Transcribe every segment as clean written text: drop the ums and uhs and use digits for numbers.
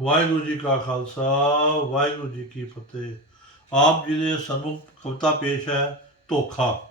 ਵਾਹਿਗੁਰੂ ਜੀ ਕਾ ਖਾਲਸਾ, ਵਾਹਿਗੁਰੂ ਜੀ ਕੀ ਫਤਿਹ। ਆਪ ਜੀ ਦੇ ਸਨਮੁਖ ਕਵਿਤਾ ਪੇਸ਼ ਹੈ ਧੋਖਾ।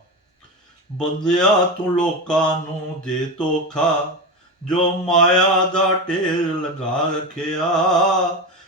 ਬੰਦਿਆ ਤੂੰ ਲੋਕਾਂ ਨੂੰ ਦੇ ਧੋਖਾ, ਜੋ ਮਾਇਆ ਦਾ ਢੇਰ ਲਗਾ ਰੱਖਿਆ।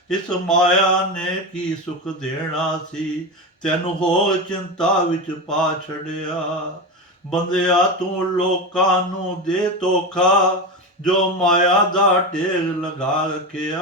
ਇਸ ਮਾਇਆ ਨੇ ਕੀ ਸੁਖ ਦੇਣਾ ਸੀ, ਤੈਨੂੰ ਹੋਰ ਚਿੰਤਾ ਵਿੱਚ ਪਾ ਛੱਡਿਆ। ਬੰਦਿਆ ਤੂੰ ਲੋਕਾਂ ਨੂੰ ਦੇ ਧੋਖਾ, ਜੋ ਮਾਇਆ ਦਾ ਢੇਰ ਲਗਾ ਰੱਖਿਆ।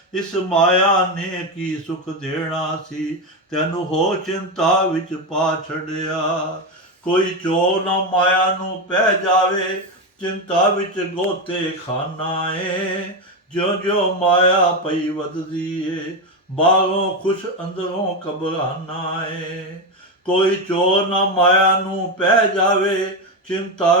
ਇਸ ਮਾਇਆ ਨੇ ਕੀ ਸੁਖ ਦੇਣਾ ਸੀ, ਤੈਨੂੰ ਹੋਰ ਚਿੰਤਾ ਵਿੱਚ ਪਾ ਛੱਡਿਆ। ਕੋਈ ਚੋਰ ਨਾ ਮਾਇਆ ਨੂੰ ਪੈ ਜਾਵੇ, ਚਿੰਤਾ ਵਿੱਚ ਗੋਤੇ ਖਾਨਾ ਏ। ਜਿਉਂ ਜਿਉਂ ਮਾਇਆ ਪਈ ਵੱਧਦੀ ਏ, ਬਾਹਰੋਂ ਖੁਸ਼ ਅੰਦਰੋਂ ਘਬਰਾਨਾ ਏ। ਕੋਈ ਚੋਰ ਨਾ ਮਾਇਆ ਨੂੰ ਪੈ ਜਾਵੇ, ਚਿੰਤਾ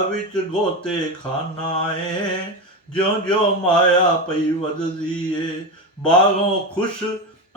ਵਿੱਚ ਗੋਤੇ ਖਾਨਾ ਏ। ਜਿਉਂ ਜਿਉਂ ਮਾਇਆ ਪਈ ਵੱਧਦੀ ਏ, ਬਾਹਰੋਂ ਖੁਸ਼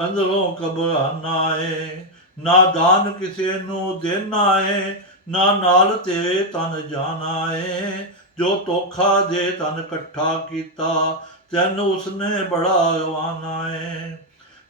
ਅੰਦਰੋਂ ਘਬਰਾਨਾ ਏ। ਨਾ ਦਾਨ ਕਿਸੇ ਨੂੰ ਦੇਣਾ ਏ, ਨਾ ਨਾਲ ਤੇਰੇ ਤਨ ਜਾਣਾ ਏ। ਜੋ ਧੋਖਾ ਦੇ ਤਨ ਇਕੱਠਾ ਕੀਤਾ, ਤੈਨੂੰ ਉਸਨੇ ਬੜਾ ਰਵਾਨਾ ਏ।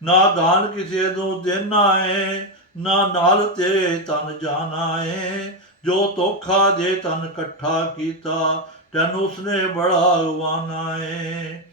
ਨਾ ਦਾਨ ਕਿਸੇ ਨੂੰ ਦੇਣਾ ਏ, ਨਾ ਨਾਲ ਤੇਰੇ ਤਨ ਜਾਣਾ ਏ। ਜੋ ਧੋਖਾ ਦੇ ਤਨ ਇਕੱਠਾ ਕੀਤਾ, ਤੈਨੂੰ ਉਸਨੇ ਬੜਾ ਰਵਾਨਾ ਏ।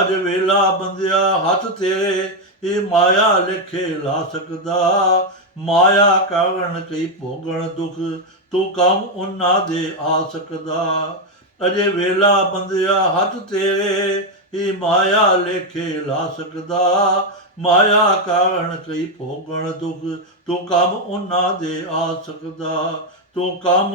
ਅੱਜ ਵੇਲਾ ਬੰਦਿਆ ਹੱਥ ਤੇਰੇ, ਇਹ ਮਾਇਆ ਲੇਖੇ ਲਾ ਸਕਦਾ। ਮਾਇਆ ਕਾਰਨ ਕਈ ਭੋਗਣ ਦੁੱਖ, ਤੂੰ ਕੰਮ ਉਹਨਾਂ ਦੇ ਆ ਸਕਦਾ। ਅਜੇ ਵੇਲਾ ਬੰਦਿਆ ਹੱਥ ਤੇਰੇ, ਇਹ ਮਾਇਆ ਲੇਖੇ ਲਾ ਸਕਦਾ। ਮਾਇਆ ਕਾਰਨ ਕਈ ਭੋਗਣ ਦੁੱਖ, ਤੂੰ ਕੰਮ ਉਹਨਾਂ ਦੇ ਆ ਸਕਦਾ। ਤੂੰ ਕੰਮ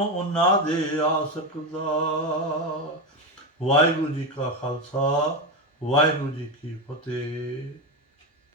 ਉਹਨਾਂ ਦੇ ਆ ਸਕਦਾ। ਵਾਹਿਗੁਰੂ ਜੀ ਕਾ ਖਾਲਸਾ, ਵਾਹਿਗੁਰੂ ਜੀ ਕੀ ਫਤਿਹ।